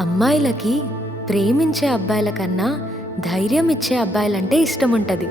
అమ్మాయిలకి ప్రేమించే అబ్బాయిల కన్నా ధైర్యం ఇచ్చే అబ్బాయిలంటే ఇష్టముంటది.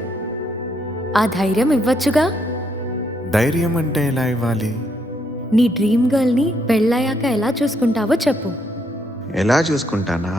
ఆ ధైర్యం ఇవ్వచ్చుగా? ధైర్యం అంటే ఎలా ఇవ్వాలి? నీ డ్రీమ్ గర్ల్ని పెళ్ళయ్యాక ఎలా చూసుకుంటావో చెప్పు. ఎలా చూసుకుంటానా?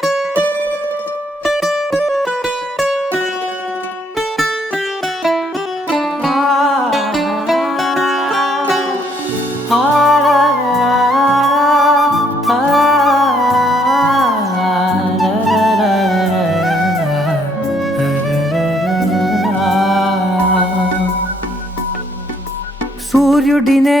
సూర్యుడినే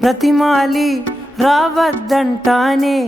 ప్రతిమాలి రావద్దంటానే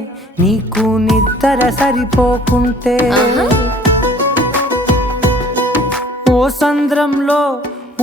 నీకు నిద్ర సరిపోకుంటే, ఆహా. ఓ సంద్రంలో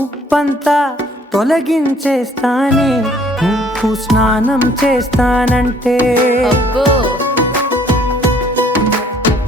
ఉప్పంతా తొలగించేస్తానే నువ్వు స్నానం చేస్తానంటే. అబ్బో.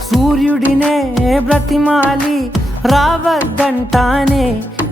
సూర్యుడినే బ్రతిమాలి రావద్దంటానే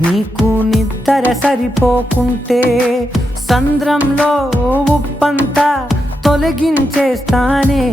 నీకు నిద్ర సరిపోకుంటే, సంద్రంలో ఉప్పంతా తొలగించేస్తానే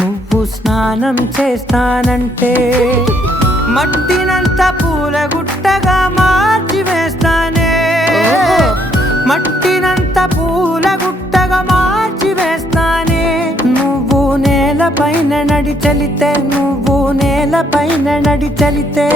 నువ్వు స్నానం చేస్తానంటే. మట్టినంత పూలగుట్టగా మార్చి వేస్తానే, ఓహో. మట్టినంత పూలగుట్టగా మార్చి వేస్తానే. నువ్వు నేలపైన నడిచలితే, నువ్వు నేలపైన నడిచలితే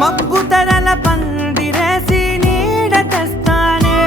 మబ్బు తరల పందిరేసి నీడ తెస్తానే.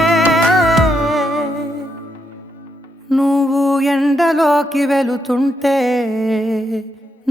నువ్వు ఎండలోకి వెళుతుంటే,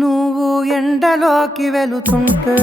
నువ్వు ఎండలోకి వెళుతుంటే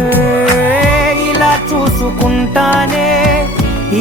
ఇలా చూసుకుంటానే,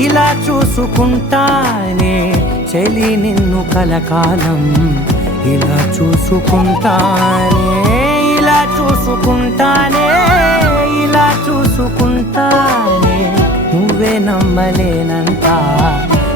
ఇలా చూసుకుంటానే చెలి నిన్ను కలకాలం. ఇలా చూసుకుంటానే, ఇలా చూసుకుంటానే, ఇలా చూసుకుంటానే నువ్వే నమ్మలేనంత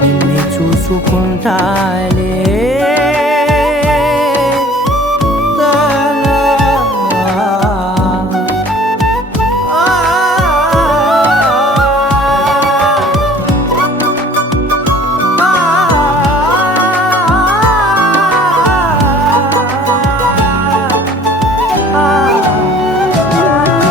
నిన్నే చూసుకుంటానే.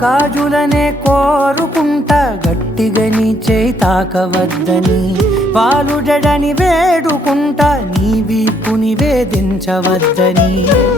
గాజులనే కోరుకుంటా గట్టిగా నీ చేయి తాకవద్దని, పాలుడని వేడుకుంటా నీ వీపుని వేధించవద్దని.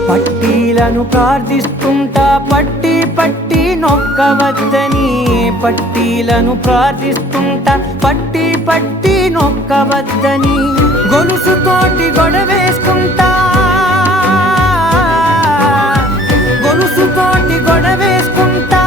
పట్టీలను ప్రార్థిస్తుంటా పట్టి పట్టి నొక్కవద్దని, పట్టీలను ప్రార్థిస్తుంటా పట్టి పట్టి నొక్కవద్దని. గొలుసుతోటి గొడవేసుకుంటా, గొలుసుతోటి గొడవేసుకుంటా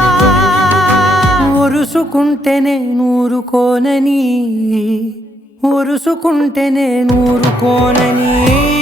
ఒరుసుకుంటేనే నూరుకోనని, ఒరుసుకుంటేనే నూరుకోనని.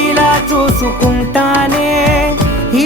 ఇలా చూసుకుంటానే,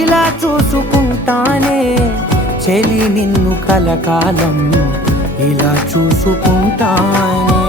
ఇలా చూసుకుంటానే చెలి నిన్ను కలకాలం. ఇలా చూసుకుంటానే,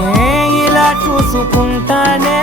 ఇలా చూసుకుంటానే,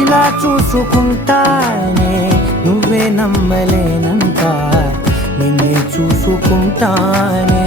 ఇలా చూసుకుంటానే నువ్వే నమ్మలేనంత నిన్నే చూసుకుంటానే.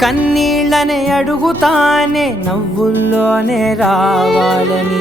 కన్నీళ్ళనే అడుగుతానే నవ్వుల్లోనే రావాలని,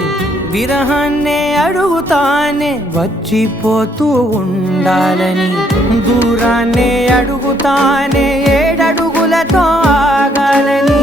విరహాన్నే అడుగుతానే వచ్చిపోతూ ఉండాలని. దూరాన్నే అడుగుతానే ఏడడుగులతో ఆగాలని,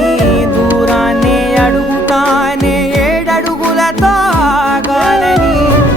దూరాన్నే అడుగుతానే ఏడడుగులతో ఆగాలని.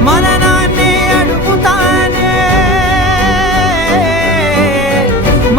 మననాన్నే అడుగుతానే,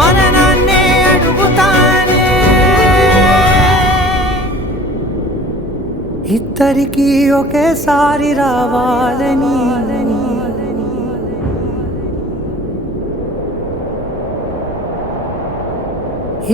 మననాన్నే అడుగుతానే ఇద్దరికీ ఒకేసారి రావాలని,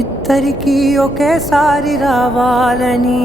ఇద్దరికీ ఒకేసారి రావాలని.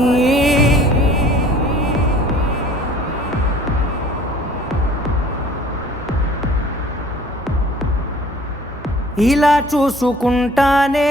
ఇలా చూసుకుంటానే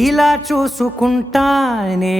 ఇలా చూసుకుంటానే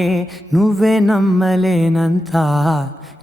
నువ్వే నమ్మలేనంత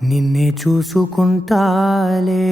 నిన్నే చూసుకుంటాలే